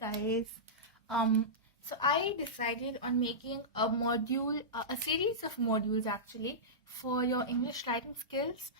Guys, um so I decided on making a module, a series of modules actually, for your English writing skills,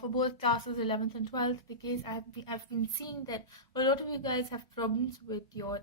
for both classes 11th and 12th, because I've been seeing that a lot of you guys have problems with your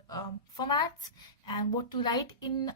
formats and what to write in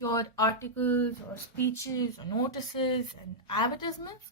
your articles or speeches or notices and advertisements,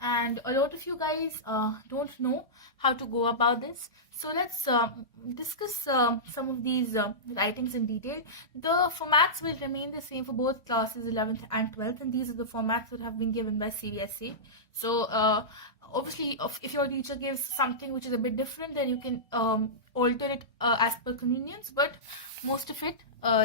and a lot of you guys don't know how to go about this. So let's discuss some of these writings in detail. The formats will remain the same for both classes 11th and 12th, and these are the formats that have been given by CBSE. So obviously, if your teacher gives something which is a bit different, then you can alter it as per convenience, but most of it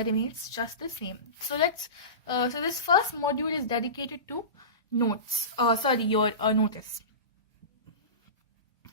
remains just the same. So so this first module is dedicated to notes, your notice.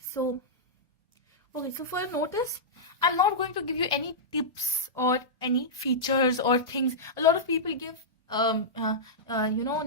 So okay, so for a notice, I'm not going to give you any tips or any features or things. A lot of people give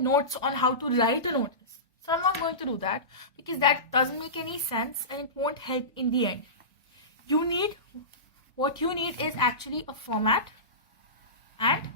notes on how to write a notice, so I'm not going to do that, because that doesn't make any sense and it won't help in the end. What you need is actually a format and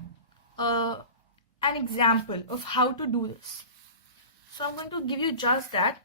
an example of how to do this. So I'm going to give you just that.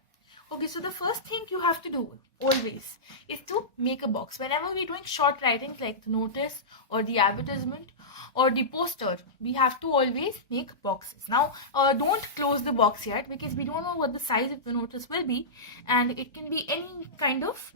Okay, so the first thing you have to do always is to make a box. Whenever we're doing short writings like the notice or the advertisement or the poster, we have to always make boxes. Now, don't close the box yet, because we don't know what the size of the notice will be, and it can be any kind of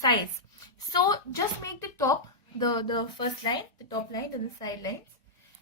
size. So just make the top, the first line, the top line, and the side lines,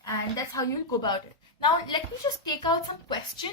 and that's how you'll go about it. Now, let me just take out some question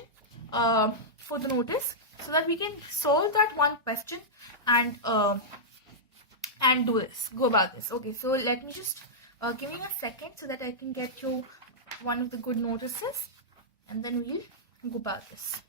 for the notice, so that we can solve that one question and do this, go about this. Okay, so let me just give me a second so that I can get you one of the good notices, and then we'll go about this.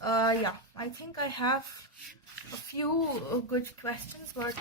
Yeah, I think I have a few good questions, but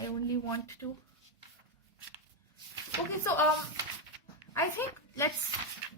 I only want to. Okay, so I think let's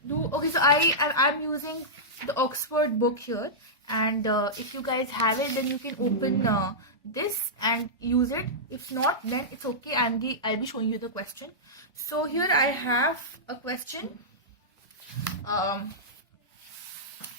do. Okay, so I'm using the Oxford book here, and if you guys have it, then you can open this and use it. If not, then it's okay. I'll be showing you the question. So here I have a question.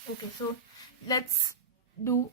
Okay, so let's do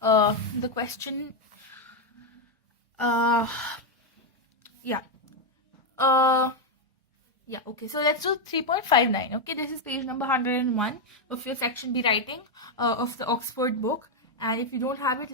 the question. Yeah, okay, so let's do 3.59. Okay, this is page number 101 of your section B writing of the Oxford book. And if you don't have it,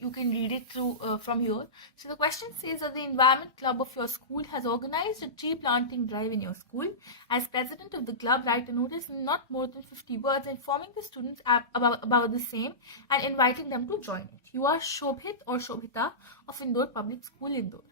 you can read it through from here. So the question says that the Environment Club of your school has organized a tree planting drive in your school. As president of the club, write a notice in not more than 50 words informing the students about the same and inviting them to join it. You are Shobhit or Shobhita of Indore Public School, Indore.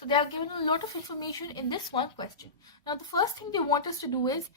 So they are given a lot of information in this one question. Now the first thing they want us to do is,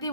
we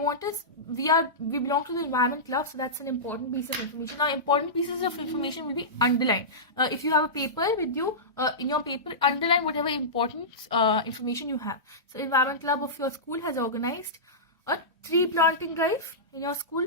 belong to the Environment Club, so that's an important piece of information. Now important pieces of information will be underlined. If you have a paper with you, in your paper, underline whatever important information you have. So Environment Club of your school has organized a tree planting drive in your school.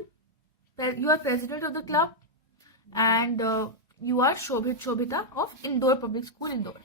You are president of the club, and you are Shobhita of Indore Public School, Indore.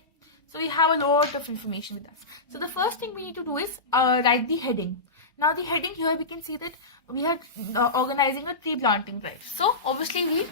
So we have a lot of information with us. So the first thing we need to do is write the heading. Now the heading here, we can see that we are organizing a tree planting drive. So obviously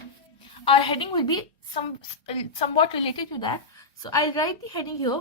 our heading will be somewhat related to that. So I'll write the heading here.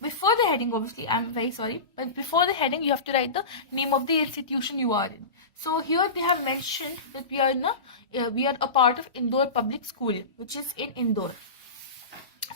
Before the heading, obviously, I'm very sorry, but before the heading, you have to write the name of the institution you are in. So here they have mentioned that we are a part of Indore Public School, which is in Indore.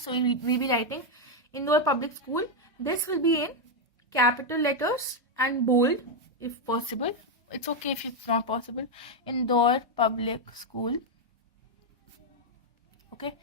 So we'll be writing Indore Public School. This will be in capital letters and bold if possible. It's okay if it's not possible. Indore Public School. Okay,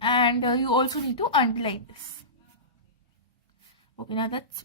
and you also need to underline this. Okay,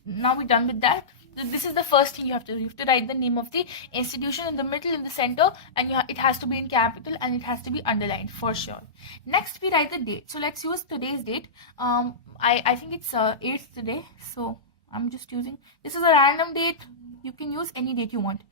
now we're done with that. This is the first thing you have to do. You have to write the name of the institution in the middle, in the center, and it has to be in capital and it has to be underlined for sure. Next, we write the date. So let's use today's date. I think it's 8th today, so I'm just using. This is a random date. You can use any date you want.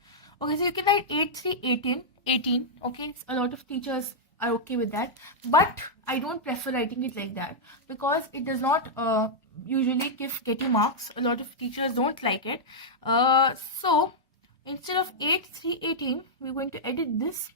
Okay, so you can write 8/3/18. Okay, a lot of teachers are okay with that, but I don't prefer writing it like that because it does not usually get you marks. A lot of teachers don't like it. So instead of 8/3/18, we're going to edit this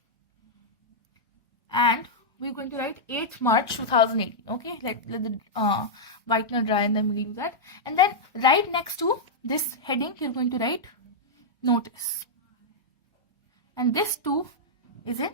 and we're going to write 8th March 2018. Okay, let the whitener dry and then we'll leave that. And then right next to this heading, you're going to write notice. And this too is in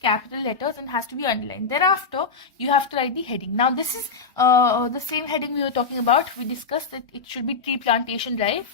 capital letters and has to be underlined. Thereafter, you have to write the heading. Now, this is the same heading we were talking about. We discussed that it should be Tree Plantation Drive.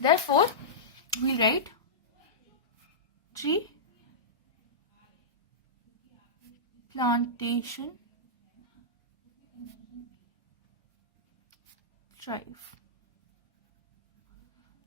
Therefore, we write Tree Plantation Drive.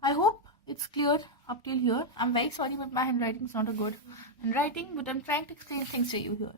I hope it's clear up till here. I'm very sorry, but my handwriting is not a good handwriting, but I'm trying to explain things to you here.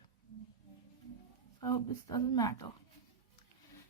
I hope this doesn't matter.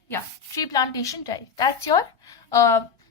Yeah, Tree Plantation Drive. That's your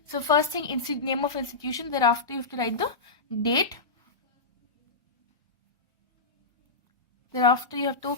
so first thing, name of institution. Thereafter, you have to write the date. Thereafter, you have to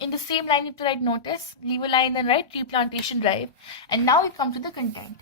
in the same line you have to write notice. Leave a line and write Tree Plantation Drive. And now we come to the content.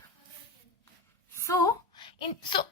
So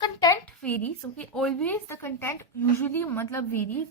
content varies. Okay, always the content usually varies.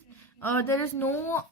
There is no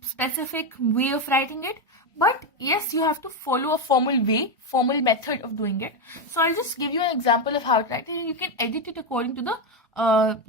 specific way of writing it, but yes, you have to follow a formal method of doing it. So I'll just give you an example of how to write it, and you can edit it according to the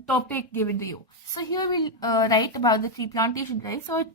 topic given to you. So here we'll write about the tree plantation drive. So a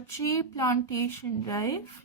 tree plantation drive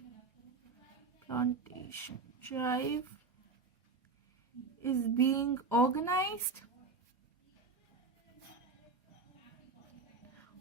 is being organized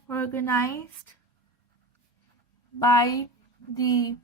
by the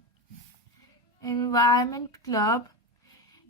Environment Club.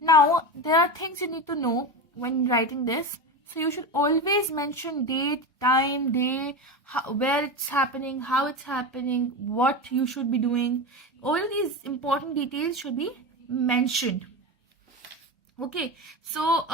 Now, there are things you need to know when writing this. So you should always mention date, time, day, where it's happening, how it's happening, what you should be doing. All these important details should be mentioned. Okay, so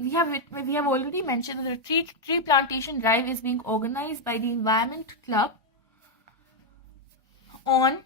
we have already mentioned that the tree plantation drive is being organized by the Environment Club on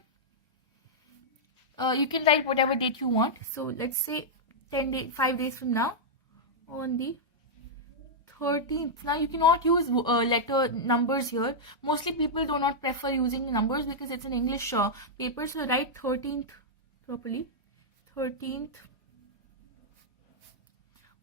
you can write whatever date you want. So let's say 5 days from now, on the 13th. Now you cannot use letter numbers here. Mostly people do not prefer using numbers because it's an English paper. So write 13th properly. 13th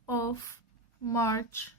of March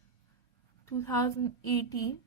2018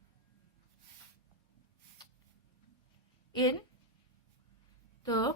in the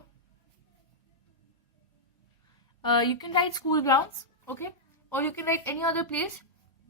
you can write school grounds, okay, or you can write any other place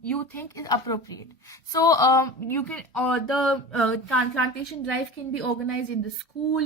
you think is appropriate. So you can the plantation drive can be organized in the school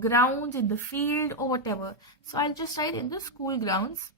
grounds, in the field, or whatever. So I'll just write in the school grounds,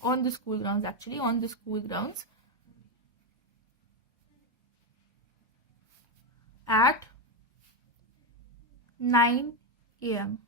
on the school grounds at 9 a.m.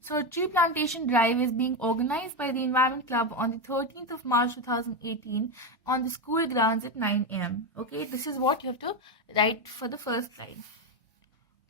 So tree plantation drive is being organized by the Environment Club on the 13th of March 2018 on the school grounds at 9 a.m. Okay, this is what you have to write for the first line.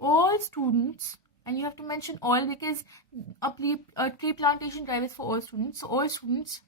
All students, and you have to mention all because a tree plantation drive is for all students. So all students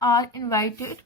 are invited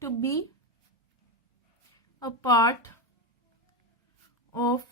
to be a part of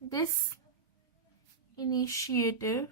this initiative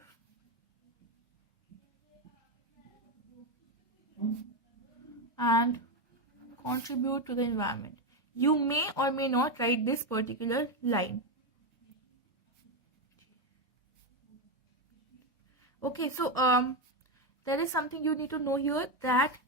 and contribute to the environment. You may or may not write this particular line. Okay, so there is something you need to know here, that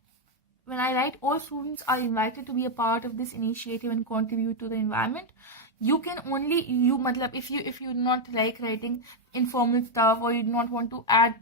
when I write all students are invited to be a part of this initiative and contribute to the environment, you can only if you do not like writing informal stuff, or you do not want to add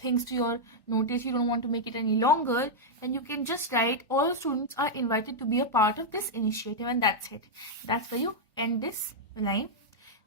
things to your notice, you don't want to make it any longer, then you can just write all students are invited to be a part of this initiative, and that's it. That's where you end this line.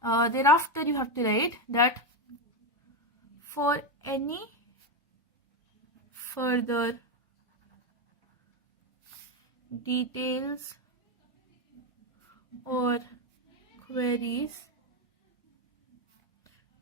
Thereafter you have to write that for any further details or queries,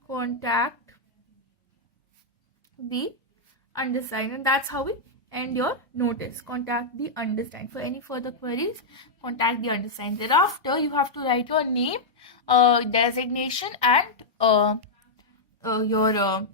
contact the undersigned. And that's how we end your notice. Contact the undersigned. For any further queries, contact the undersigned. Thereafter, you have to write your name, designation, and your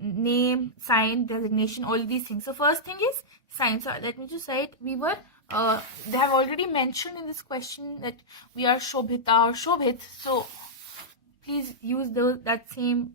name, sign, designation, all these things. So first thing is sign. So let me just write, we were they have already mentioned in this question that we are Shobhita or Shobhit, so please use that same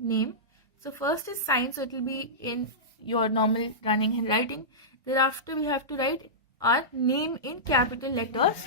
name. So first is sign, so it will be in your normal running handwriting. Thereafter we have to write our name in capital letters,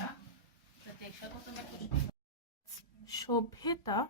Shobhita.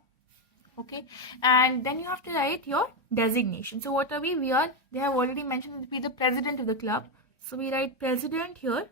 Okay, and then you have to write your designation. So what are we? We are, they have already mentioned that we are the president of the club. So we write president here,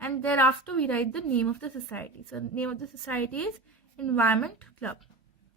and thereafter we write the name of the society. So the name of the society is Environment Club.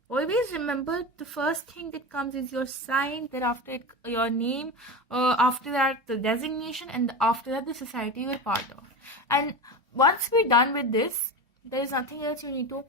Always remember, the first thing that comes is your sign, thereafter your name, after that the designation, and after that the society you are part of. And once we're done with this, there is nothing else you need to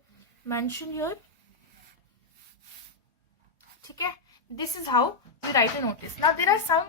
mention here. Okay, this is how we write a notice. Now there are some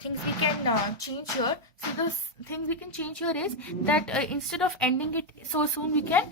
things we can change here. So the things we can change here is that instead of ending it so soon, we can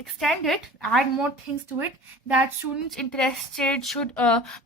extend it, add more things to it, that students interested should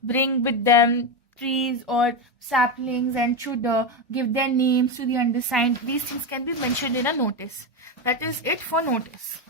bring with them trees or saplings and should give their names to the undersigned. These things can be mentioned in a notice. That is it for notice.